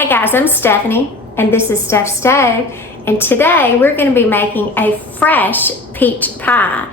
Hey guys, I'm Stephanie and this is Steph's Stove, and today we're going to be making a fresh peach pie.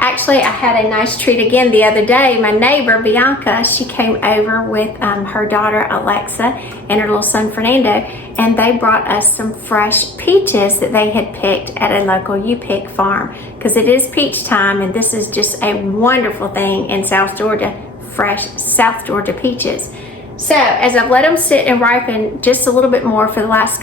Actually, I had a nice treat again the other day. My neighbor Bianca, she came over with her daughter Alexa and her little son Fernando, and they brought us some fresh peaches that they had picked at a local U-Pick farm, because it is peach time and this is just a wonderful thing in South Georgia, fresh South Georgia peaches. So as I've let them sit and ripen just a little bit more for the last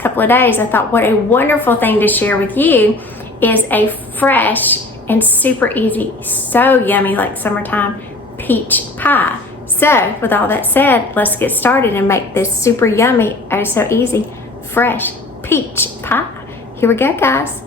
couple of days, I thought what a wonderful thing to share with you is a fresh and super easy, so yummy like summertime peach pie. So with all that said, let's get started and make this super yummy, oh so easy, fresh peach pie. Here we go, guys.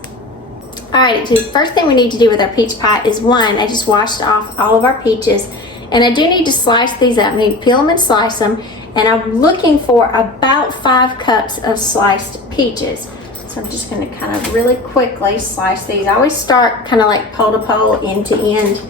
All right, the first thing we need to do with our peach pie is one, I just washed off all of our peaches, and I do need to slice these up. I need to peel them and slice them, and I'm looking for about 5 cups of sliced peaches. So I'm just going to kind of really quickly slice these. I always start kind of like pole to pole, end to end,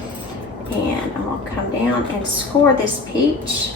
and I'm going to come down and score this peach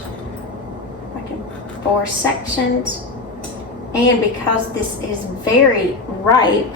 like in 4 sections. And because this is very ripe,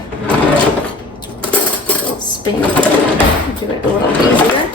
we'll spin it, do it a little easier.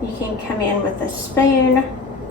You can come in with a spoon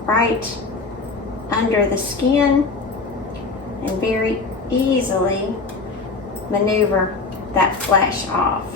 right under the skin and very easily maneuver that flesh off.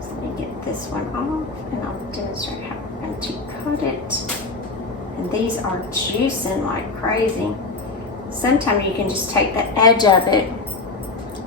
So let me get this one off and I'll demonstrate how we're going to cut it. And these are juicing like crazy. Sometimes you can just take the edge of it,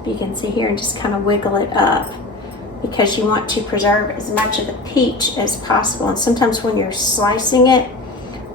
you can see here, and just kind of wiggle it up, because you want to preserve as much of the peach as possible. And sometimes when you're slicing it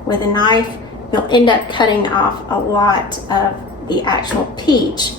with a knife, you'll end up cutting off a lot of the actual peach,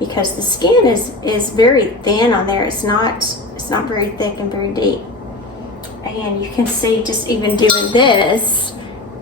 because the skin is very thin on there. It's not very thick and very deep. And you can see just even doing this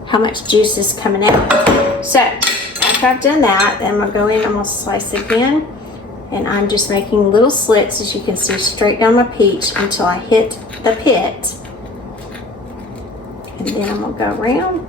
how much juice is coming out. So after I've done that, then I'm gonna go in, I'm gonna slice again, and I'm just making little slits, as you can see, straight down my peach until I hit the pit. And then I'm gonna go around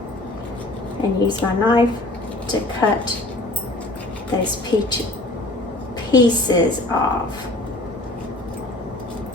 and use my knife to cut those peach pieces off.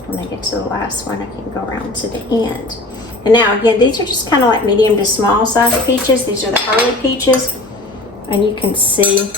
When I get to the last one, I can go around to the end. And now again, these are just kind of like medium to small size peaches. These are the early peaches. And you can see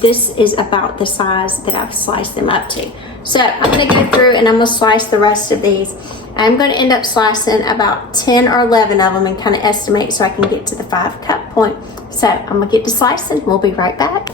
this is about the size that I've sliced them up to. So I'm gonna go through and I'm gonna slice the rest of these. I'm gonna end up slicing about 10 or 11 of them and kind of estimate so I can get to the 5 cup point. So I'm gonna get to slicing, we'll be right back.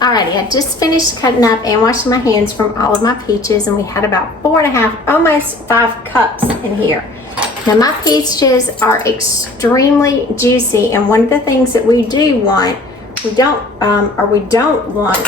Alrighty, I just finished cutting up and washing my hands from all of my peaches, and we had about 4.5, almost 5 cups in here. Now my peaches are extremely juicy, and one of the things that we do want, we don't want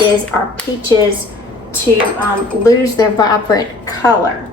is our peaches to lose their vibrant color.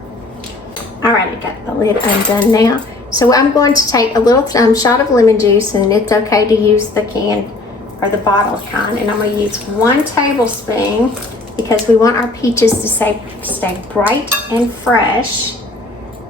All right, I got the lid undone now. So I'm going to take a little shot of lemon juice, and it's okay to use the can or the bottle kind, and I'm going to use 1 tablespoon because we want our peaches to stay bright and fresh.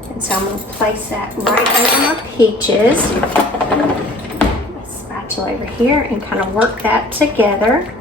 And so I'm going to place that right over my peaches. My spatula over here, and kind of work that together.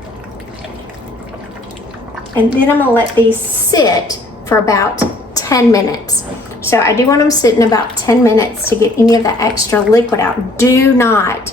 And then I'm going to let these sit for about 10 minutes. So I do want them sitting about 10 minutes to get any of the extra liquid out. Do not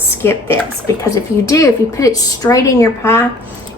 skip this, because if you put it straight in your pie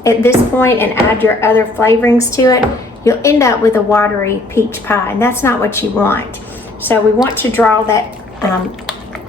at this point and add your other flavorings to it, you'll end up with a watery peach pie, and that's not what you want. So we want to draw that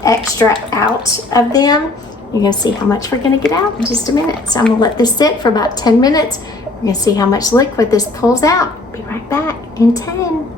extra out of them. You're gonna see how much we're gonna get out in just a minute. So I'm gonna let this sit for about 10 minutes. We're gonna see how much liquid this pulls out. Be right back in 10.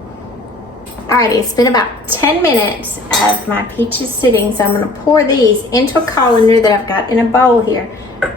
Alrighty, it's been about 10 minutes of my peaches sitting, so I'm gonna pour these into a colander that I've got in a bowl here.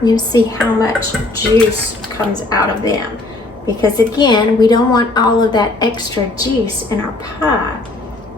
You see how much juice comes out of them, because again, we don't want all of that extra juice in our pie,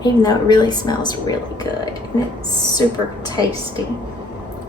even though it really smells really good and it's super tasty.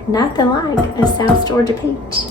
Nothing like a South Georgia peach.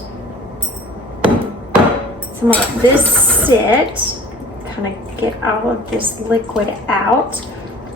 So I'm gonna let this sit, kind of get all of this liquid out,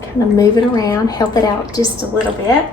kind of move it around, help it out just a little bit.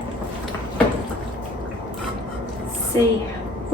see.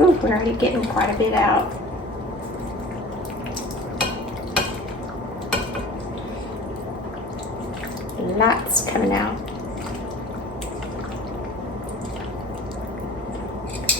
Ooh, we're already getting quite a bit out. Lots coming out.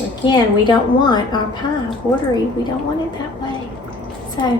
Again, we don't want our pie watery. We don't want it that way. So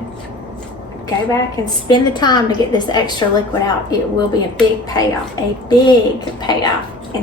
go back and spend the time to get this extra liquid out. It will be a big payoff in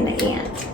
the end.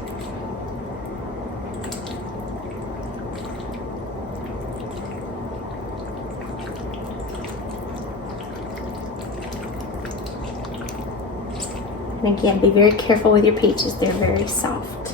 And again, be very careful with your peaches. They're very soft.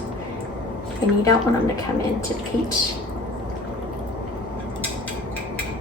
And you don't want them to come into peach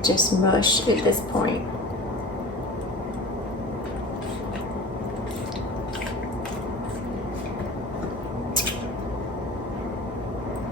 just mush at this point.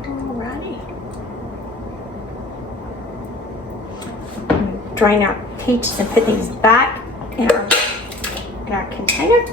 Alrighty. Drain our peaches and put these back in our container.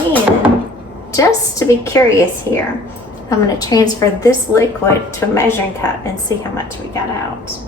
And just to be curious here, I'm going to transfer this liquid to a measuring cup and see how much we got out.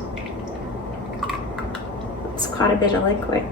It's quite a bit of liquid,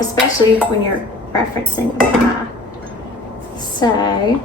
especially when you're referencing a pie. So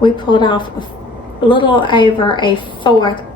we pulled off a little over a third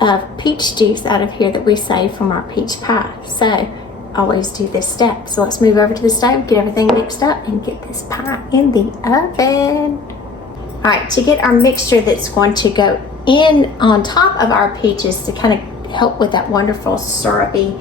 of peach juice out of here that we saved from our peach pie. So always do this step. So let's move over to the stove, get everything mixed up, and get this pie in the oven. All right, to get our mixture that's going to go in on top of our peaches to kind of help with that wonderful syrupy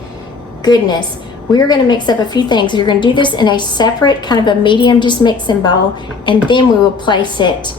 goodness, we're going to mix up a few things. You're going to do this in a separate kind of a medium just mixing bowl, and then we will place it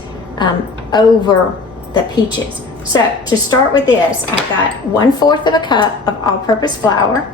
over the peaches. So to start with this, I've got 1/4 of a cup of all-purpose flour.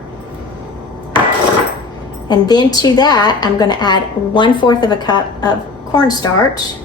And then to that, I'm going to add 1/4 of a cup of cornstarch.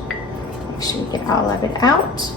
Make sure you get all of it out.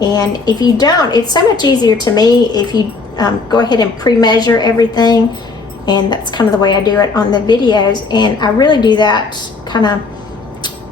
And if you don't, it's so much easier to me if you go ahead and pre-measure everything. And that's kind of the way I do it on the videos. And I really do that kind of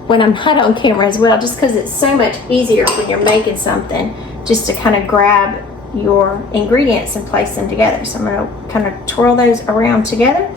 when I'm not on camera as well, just because it's so much easier when you're making something just to kind of grab your ingredients and place them together. So I'm going to kind of twirl those around together.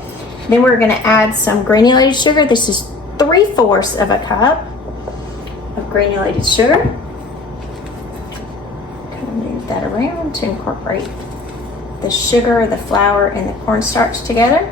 Then we're going to add some granulated sugar. This is 3/4 of a cup of granulated sugar. Kind of move that around to incorporate the sugar, the flour, and the cornstarch together.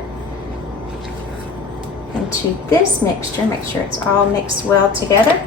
And to this mixture, make sure it's all mixed well together.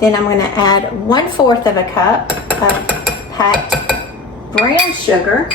Then I'm going to add 1/4 of a cup of packed brown sugar.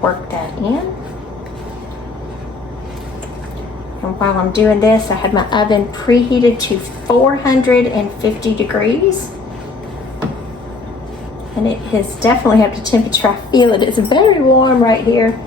Work that in. And while I'm doing this, I had my oven preheated to 450 degrees. And it is definitely up to temperature. I feel it. It's very warm right here.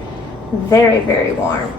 Very, very warm.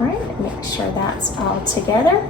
All right, make sure that's all together.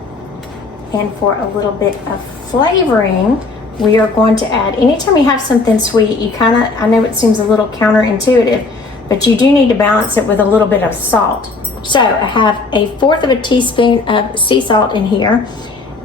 And for a little bit of flavoring, we are going to add, anytime you have something sweet, you kind of, I know it seems a little counterintuitive, but you do need to balance it with a little bit of salt. So I have 1/4 of a teaspoon of sea salt in here,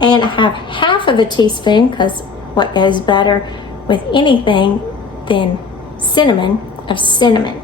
and I have 1/2 of a teaspoon, because what goes better with anything than cinnamon, of cinnamon.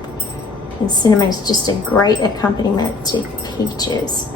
And cinnamon is just a great accompaniment to peaches.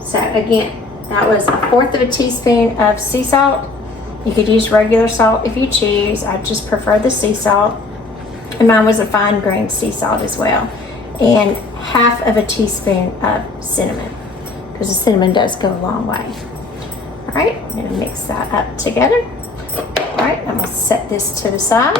So again, that was 1/4 of a teaspoon of sea salt. You could use regular salt if you choose. I just prefer the sea salt. And mine was a fine grained sea salt as well. And 1/2 of a teaspoon of cinnamon, because the cinnamon does go a long way. All right, I'm going to mix that up together. All right, I'm going to set this to the side.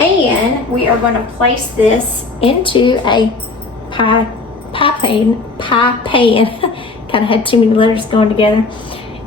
And we are going to place this into a pie pan. Kind of had too many letters going together.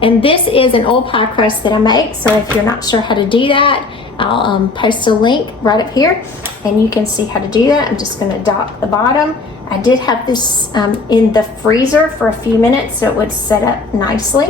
And this is an old pie crust that I make, so if you're not sure how to do that, I'll post a link right up here, and you can see how to do that. I'm just going to dot the bottom. I did have this in the freezer for a few minutes, so it would set up nicely.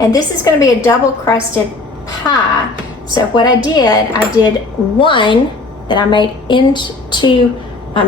And this is going to be a double crusted pie. So what I did one that I made into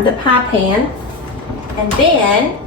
the pie pan. And then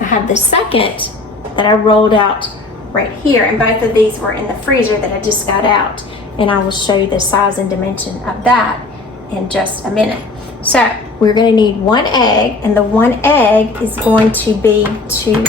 I have the second that I rolled out right here, and both of these were in the freezer that I just got out, and I will show you the size and dimension of that in just a minute. So we're going to need 1 egg, and the 1 egg is going to be to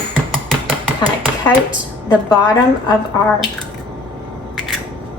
kind of coat the bottom of our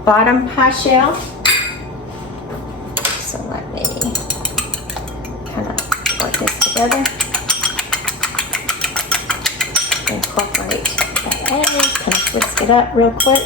bottom pie shell. So let me kind of work this together. Incorporate that egg, kind of whisk it up real quick.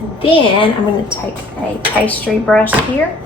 And then I'm going to take a pastry brush here,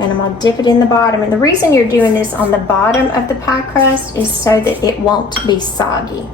and I'm going to dip it in the bottom. And the reason you're doing this on the bottom of the pie crust is so that it won't be soggy.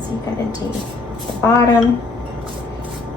So you're going to do the bottom,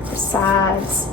the sides,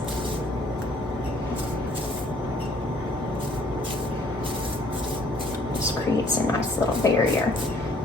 creates a nice little barrier,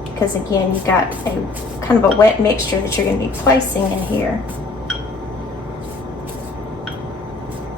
because again, you've got a kind of a wet mixture that you're going to be placing in here.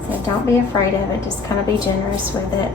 So don't be afraid of it, just kind of be generous with it.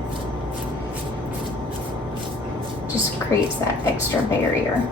Just creates that extra barrier.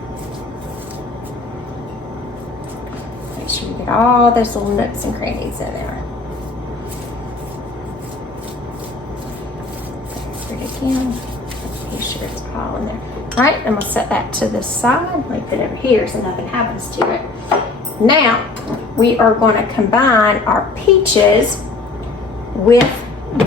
Make sure you get all those little nooks and crannies in there. Put it again. Be sure it's all in there. All right, I'm gonna set that to the side, leave it over here so nothing happens to it. Now, we are gonna combine our peaches with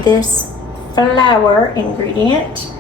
this flour ingredient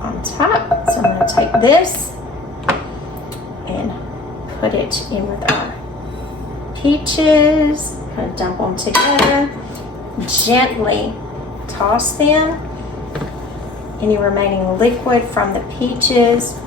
on top. So I'm gonna take this and put it in with our peaches, kind of dump them together, gently toss them. Any remaining liquid from the peaches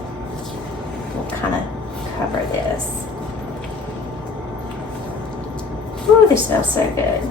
will kind of cover this. Ooh, this smells so good.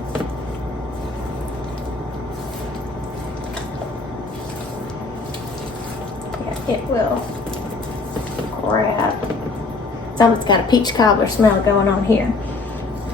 Yeah, it will grab. It's almost got a peach cobbler smell going on here.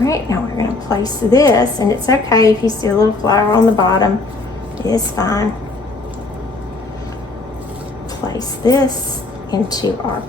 All right, now we're going to place this, and it's okay if you see a little flour on the bottom. It is fine. Place this into our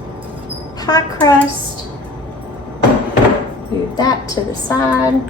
pie crust. Move that to the side.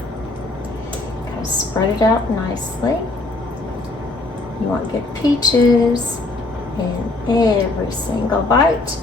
Kind of spread it out nicely. You want good peaches in every single bite.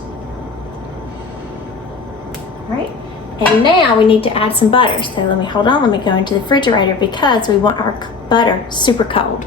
All right, and now we need to add some butter. So let me go into the refrigerator because we want our butter super cold.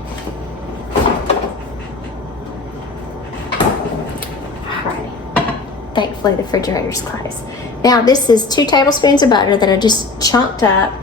Thankfully, the refrigerator's closed. Now, this is 2 tablespoons of butter that I just chunked up,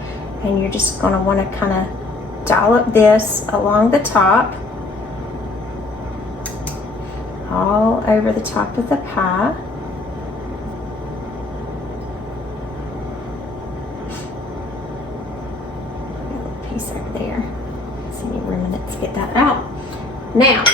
and you're just going to want to kind of dollop this along the top, all over the top of the pie. A little piece over there. See any remnants, get that out. Now,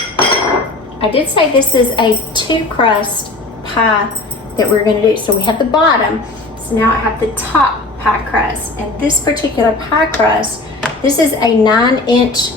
I did say this is a 2 crust pie that we're going to do. So we have the bottom, so now I have the top pie crust, and this particular pie crust, this is a 9-inch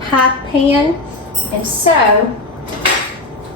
pie pan, and so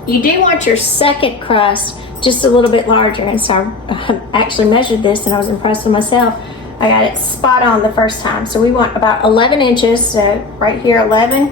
you do want your second crust just a little bit larger. And so I actually measured this and I was impressed with myself. I got it spot on the first time. So we want about 11 inches, so right here 11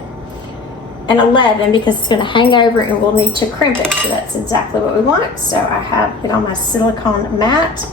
and 11, because it's going to hang over and we'll need to crimp it. So that's exactly what we want. So I have it on my silicone mat,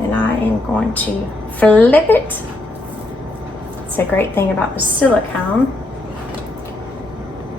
and I am going to flip it. It's a great thing about the silicone.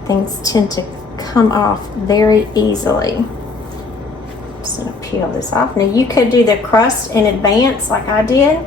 Things tend to come off very easily. I'm just going to peel this off. Now you could do the crust in advance like I did.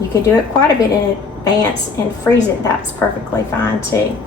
You could do it quite a bit in advance and freeze it. That's perfectly fine too.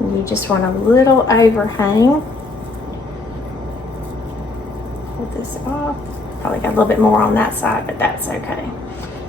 You just want a little overhang. Pull this off. Probably got a little bit more on that side, but that's okay,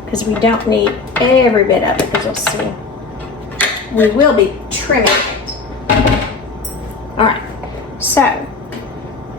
because we don't need every bit of it, because you'll see we will be trimming it. All right, so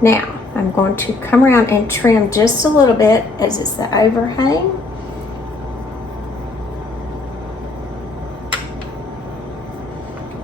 now I'm going to come around and trim just a little bit as it's the overhang.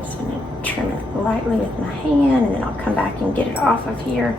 So now trim it lightly with my hand, and then I'll come back and get it off of here.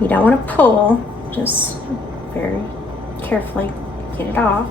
You don't want to pull, just very carefully get it off.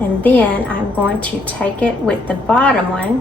And then I'm going to take it with the bottom one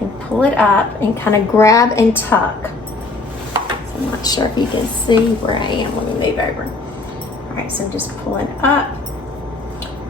and pull it up and kind of grab and tuck. So I'm not sure if you can see where I am. Let me move over. All right, so I'm just pulling up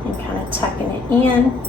and kind of tucking it in.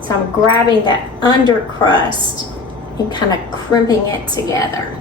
So I'm grabbing that under crust and kind of crimping it together.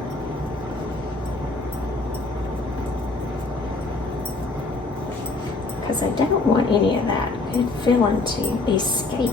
Because I don't want any of that good filling to escape.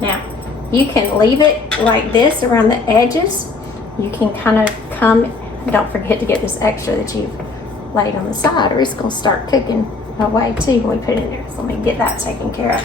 Now, you can leave it like this around the edges. You can kind of come, don't forget to get this extra that you've laid on the side, or it's going to start cooking away too when we put it in there. So let me get that taken care of.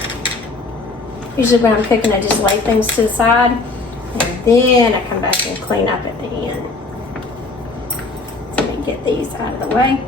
Usually when I'm cooking, I just lay things to the side, and then I come back and clean up at the end. So let me get these out of the way.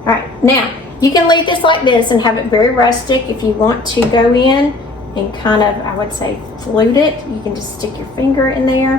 Alright, now you can leave this like this and have it very rustic. If you want to go in and kind of, I would say, flute it, you can just stick your finger in there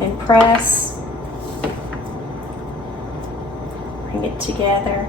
and press. Bring it together.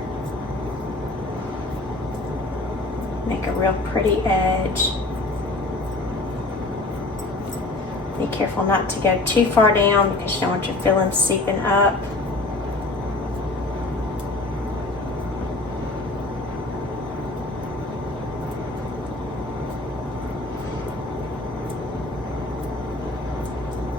Make a real pretty edge. Be careful not to go too far down because you don't want your filling seeping up.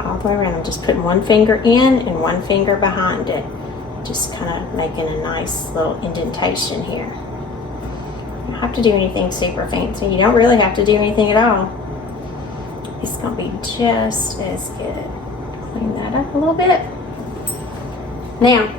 All the way around. I'm just putting one finger in and one finger behind it. Just kind of making a nice little indentation here. You don't have to do anything super fancy. You don't really have to do anything at all. It's going to be just as good. Clean that up a little bit. Now,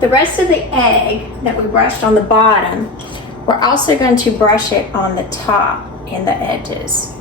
the rest of the egg that we brushed on the bottom, we're also going to brush it on the top and the edges,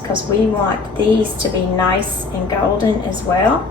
because we want these to be nice and golden as well.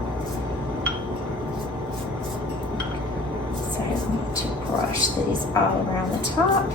So I'm going to brush these all around the top.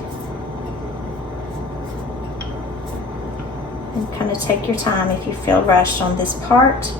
And kind of take your time if you feel rushed on this part,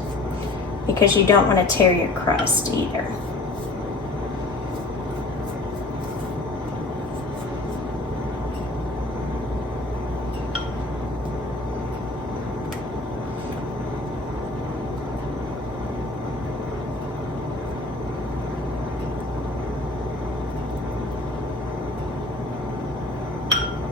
because you don't want to tear your crust either.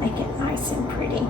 Make it nice and pretty.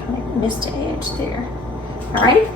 Kind of missed an edge there. Alrighty,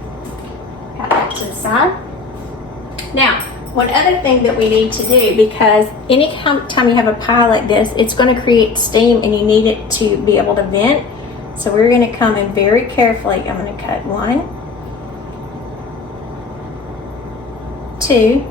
got that to the side. Now, one other thing that we need to do, because any time you have a pie like this, it's going to create steam and you need it to be able to vent. So we're going to come in very carefully. I'm going to cut 1, 2,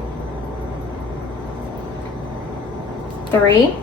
3,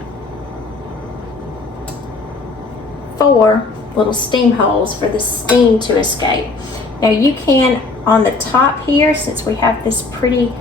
4 little steam holes for the steam to escape. Now you can, on the top here, since we have this pretty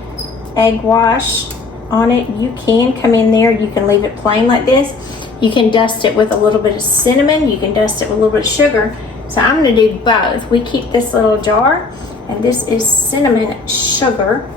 egg wash on it, you can come in there. You can leave it plain like this. You can dust it with a little bit of cinnamon. You can dust it with a little bit of sugar. So I'm going to do both. We keep this little jar, and this is cinnamon sugar.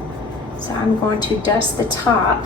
So I'm going to dust the top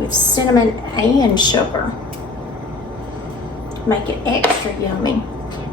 with cinnamon and sugar. Make it extra yummy.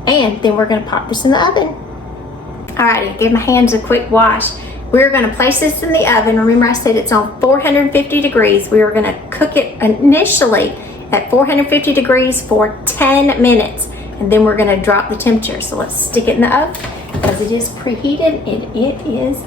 And then we're going to pop this in the oven. Alrighty, give my hands a quick wash. We're going to place this in the oven. Remember I said it's on 450 degrees. We are going to cook it initially at 450 degrees for 10 minutes. And then we're going to drop the temperature. So let's stick it in the oven because it is preheated and it is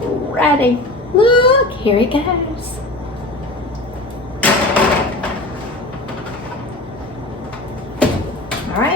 ready. Look, here it goes.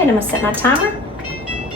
and I'm gonna set my timer.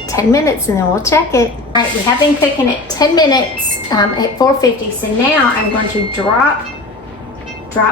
10 minutes and then we'll check it. All right, we have been cooking it 10 minutes at 450. So now I'm going to drop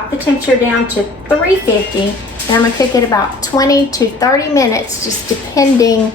the temperature down to 350. And I'm gonna cook it about 20 to 30 minutes, just depending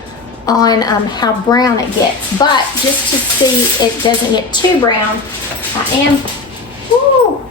on how brown it gets. But just to see it doesn't get too brown,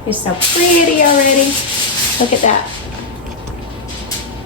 it's so pretty already. Look at that.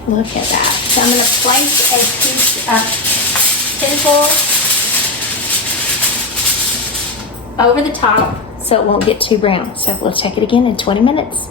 Look at that. So I'm gonna place a piece of tinfoil over the top so it won't get too brown. So we'll check it again in 20 minutes.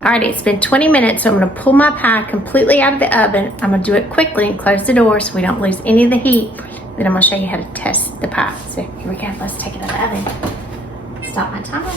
Alrighty, it's been 20 minutes, so I'm gonna pull my pie completely out of the oven. I'm gonna do it quickly and close the door so we don't lose any of the heat. Then I'm gonna show you how to test the pie. So here we go, let's take it out of the oven. Stop my timer.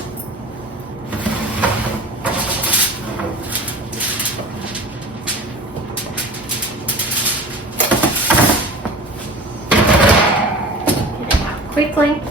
Get it out quickly.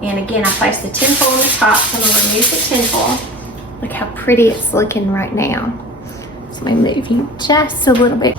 And again, I placed the tinfoil on the top, so I'm gonna remove the tinfoil. Look how pretty it's looking right now. So let me move you just a little bit.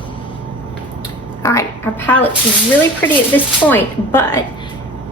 All right, our pie looks really pretty at this point, but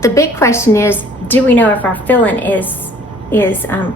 the big question is, do we know if our filling is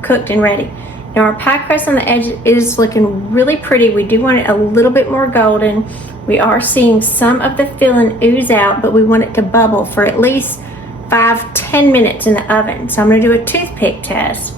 cooked and ready? Now our pie crust on the edge is looking really pretty. We do want it a little bit more golden. We are seeing some of the filling ooze out, but we want it to bubble for at least 5-10 minutes in the oven. So I'm gonna do a toothpick test.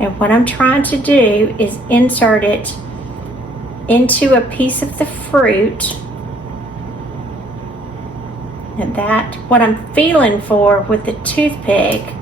And what I'm trying to do is insert it into a piece of the fruit. And that, what I'm feeling for with the toothpick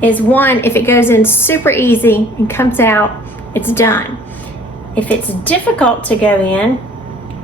is, one, if it goes in super easy and comes out, it's done. If it's difficult to go in,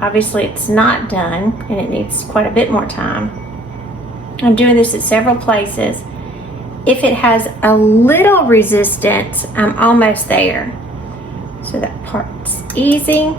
obviously it's not done and it needs quite a bit more time. I'm doing this at several places. If it has a little resistance, I'm almost there. So that part's easy.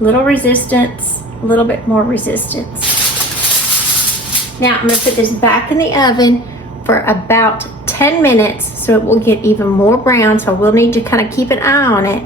Little resistance, a little bit more resistance. Now I'm gonna put this back in the oven for about 10 minutes so it will get even more brown. So we'll need to kind of keep an eye on it.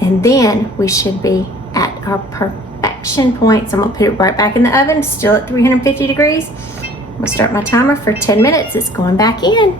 And then we should be at our perfection point. So I'm gonna put it right back in the oven, still at 350 degrees. I'm gonna start my timer for 10 minutes. It's going back in.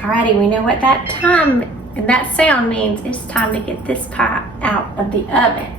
Alrighty, we know what that time and that sound means. It's time to get this pie out of the oven.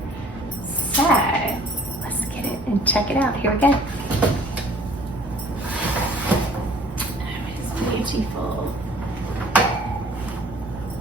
So let's get it and check it out. Here we go. Beautiful.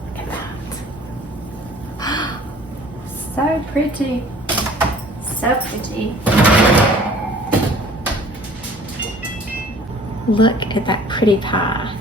Look at that. So pretty. So pretty. Look at that pretty pie.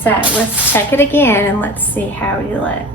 So let's check it again and let's see how we look.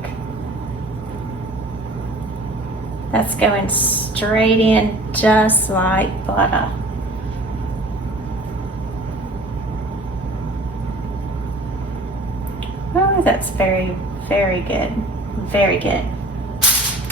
That's going straight in just like butter. Oh, that's very, very good. Very good.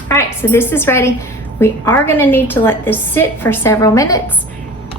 All right, so this is ready. We are gonna need to let this sit for several minutes.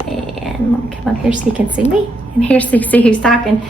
And let me come up here so you can see me. And here so you can see who's talking.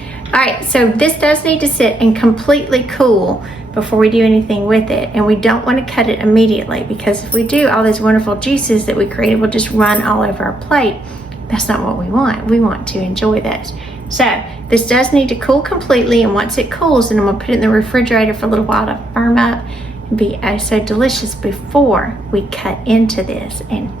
All right, so this does need to sit and completely cool before we do anything with it. And we don't want to cut it immediately, because if we do, all those wonderful juices that we created will just run all over our plate. That's not what we want. We want to enjoy this. So this does need to cool completely, and once it cools, then I'm gonna put it in the refrigerator for a little while to firm up and be oh so delicious before we cut into this and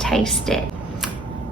taste it.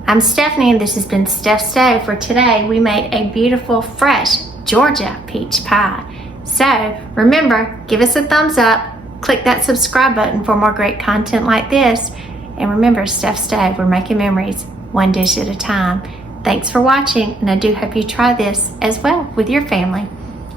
I'm Stephanie, and this has been Steph Stove. For today, we made a beautiful, fresh Georgia peach pie. So remember, give us a thumbs up, click that subscribe button for more great content like this, and remember, Steph Stove, we're making memories one dish at a time. Thanks for watching, and I do hope you try this as well with your family.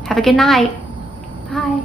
Have a good night. Bye.